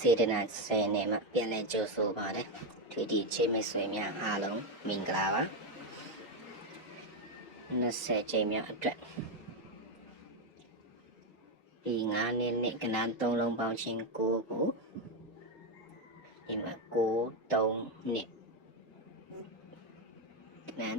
စေတနာဆယ်နဲ့မှပြန်လဲကြိုးဆိုပါတယ်ဒီဒီချိန်မိတ်ဆွေများအားလုံးမင်္ဂလာပါ20ချိန်မြောက်အတွက်ဒီ9နှစ်နဲ့ကဏ္ဍ3လုံးပေါင်းခြင်း9ကိုဒီမှာ9 3နှစ်ကဏ္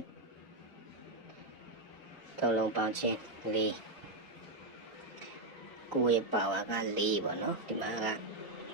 ဍ3လုံးပေါင်းခြင်း4ကိုရဲ့ပါဝါက4ပေါ့နော်ဒီမှာက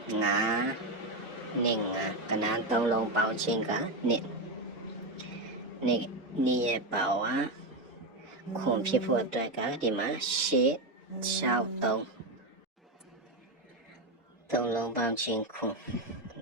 9နဲ့9ကဏ္ဍ3လုံးပေါင်းခြင်းကနှစ်ရဲ့ပါဝါခွန်ဖြစ်ဖို့အတွက်ကဒီမှာ8 6 3လုံးပေါင်းခြင်းခွန်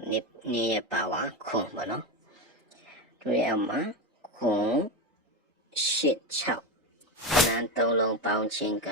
နှစ်ရဲ့ပါဝါခွန်ပေါ့နော်တွေ့အောင်မှာခွန်8 6ကဏ္ဍ3လုံးပေါင်းခြင်းက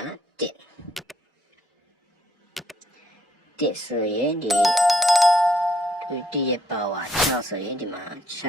1ဆိုရင်ဒီရဲ့ပါဝါ6ဆိုရင်ဒီမှာ6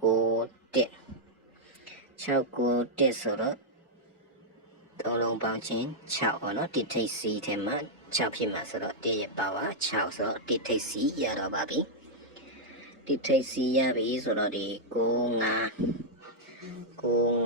9 1 6 9 1ဆိုတော့3လုံးပေါင်းခြင်း6ပေါ့နော်ဒီထိပ်စီထဲမှာ6ဖြစ်မှာဆိုတော့1ရဲ့ပါဝါ6ဆိုတော့ဒီထိပ်စီရတော့ပါပြီဒီထိပ်စီရပြီဆိုတော့ဒီ9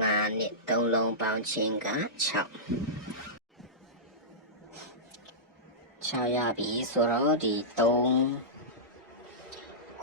5နဲ့3လုံးပေါင်းခြင်းက6ရပြီဆိုတော့ဒီ3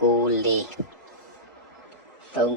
9 4 3 9 4ဆို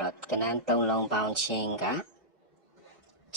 တော့ကဏ္ဍ3လုံးပေါင်းခြင်းက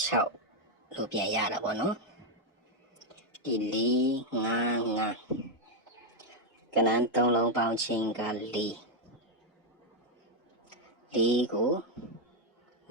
6လို့ပြန်ရတာပေါ့နော်ဒီ4 5 5ကဏ္ဍ3လုံးပေါင်းခြင်းက4ကို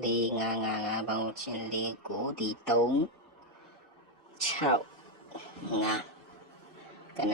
4 5 5 5ပေါင်းခြင်း4ကိုဒီ3 6 5ကဏ္ဍ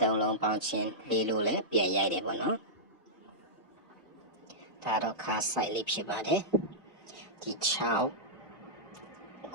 3လုံးပေါင်းခြင်း4လို့လည်းပြန်ရတယ်ပေါ့နော်ဒါတော့ခါဆိုင်လေးဖြစ်ပါတယ်ဒီ6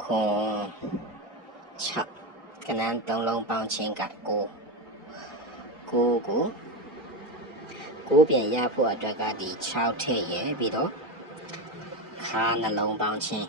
ခွန်6ကဏ္ဍ3လုံးပေါင်းခြင်းက9ကိုပြန်ရဖို့အတွက်ကဒီ6ထည့်ရပြီးတော့ခါနှလုံးပေါင်းခြင်း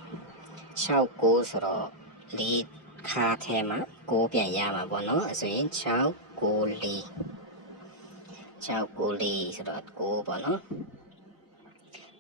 6 9ဆိုတော့4ခါထဲမှာ9ပြန်ရမှာပေါ့နော်ဆိုရင်6 9 4 6 9 4ဆိုတော့9ပေါ့နော်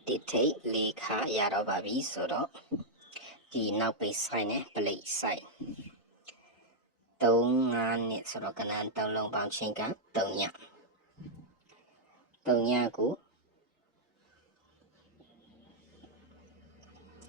ဒီထိတ်4ခါရတော့ပါပြီဆိုတော့ဒီနောက်ပိတ်ဆိုင်နဲ့ပလိတ်ဆိုင်3 5နဲ့ဆိုတော့ကဏ္ဍ3လုံးပေါင်းခြင်းက3ညကို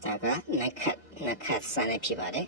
ဒါကနှစ်ခတ်ဆိုင်နဲ့ဖြစ်ပါတယ်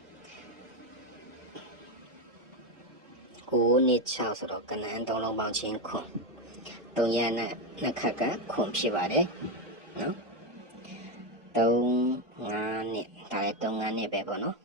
9နဲ့6ဆိုတော့ကဏ္ဍ3လုံးပေါင်းခြင်းခွန်3ညနဲ့နှစ်ခတ်ကခွန်ဖြစ်ပါတယ်နော်3 5နဲ့ဒါလည်း3 5နဲ့ပဲပေါ့နော်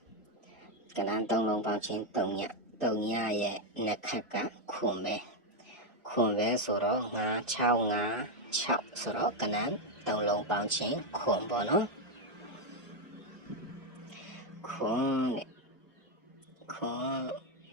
ကဏ္ဍ3လုံးပေါင်းခြင်း3ညရဲ့နှစ်ခတ်ကခွန်ပဲဆိုတော့5 6 5 6ဆိုတော့ကဏ္ဍ3လုံးပေါင်းခြင်းခွန်ပေါ့နော်ခွန်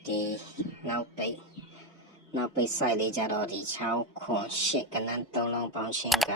ဒီနောက်ပိတ်ဆိုင်လေးကြတော့ဒီ6ခွန်8ကဏ္ဍ3လုံးပေါင်းခြင်းက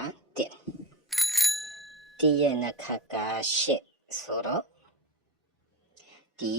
1ရဲ့နှစ်ခတ်က8ဆိုတော့ဒီ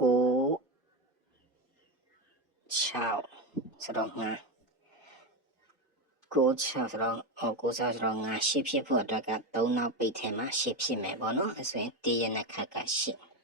9 6ဆိုတော့9 6ဆိုတော့9 6ဆိုတော့9 8ဖြစ်ဖို့အတွက်က3နောက်ပိတ်ထဲမှာ8ဖြစ်မယ်ပေါ့နော်အဲဆိုရင်1ရဲ့နှစ်ခတ်က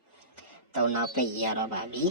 8 3နောက်ပိတ်ရတော့ပါပြီ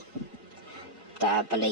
ဒါပလိ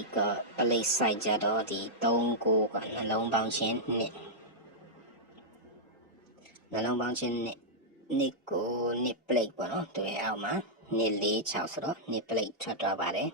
တ်ဆိုင်ကြတော့ဒီ3 9ကနှလုံးပေါင်းခြင်းနှလုံးပေါင်းခြင်းနှစ်ကိုနှစ်ပလိတ်ပေါ့နော်တွေ့အောင်မှာနှစ်4 6ဆိုတော့နှစ်ပလိတ်ထွက်သွားပါတယ်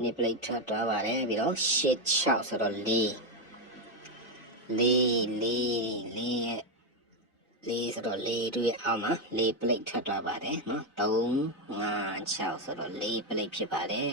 နှစ်ပလိတ်ထွက်သွားပါတယ်ပြီးတော့8 6ဆိုတော့4ဆိုတော့4တွေ့အောင်မှာ4ပလိတ်ထွက်သွားပါတယ်နော်3 5 6ဆိုတော့4ပလိတ်ဖြစ်ပါတယ်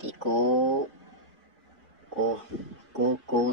ဒီ9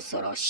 ဆိုတော့8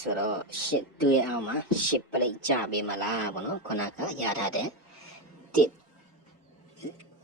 ဆိုတော့8တွေ့အောင်မှာ8ပလိတ်ကြပေးမလားဘောနော်ခုနကရထားတဲ့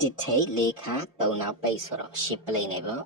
ဒီထိတ်4ခါ3နောက်ပိတ်ဆိုတော့10ပလိတ်နဲ့ပေါ့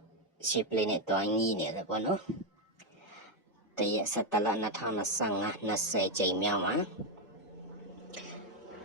10ပလိတ်နဲ့တွိုင်းကြီးနေတယ်ပေါ့နော်တရက်17လ2025 20ချိန်မြောက်မှာ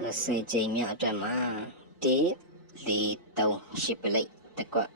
20ချိန်မြောက်အတွက်မှာ 1 4 3 10 ပလိတ်တစ်ကွက်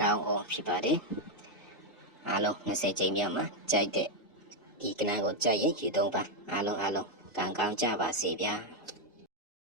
ကောင်းအောင်ဖြစ်ပါတယ်အားလုံး20ကြိမ်မြောက်မှာကြိုက်တဲ့ဒီကနန်းကိုကြိုက်ရင်ရေသုံးပါအားလုံးကောင်းကြပါစေဗျာ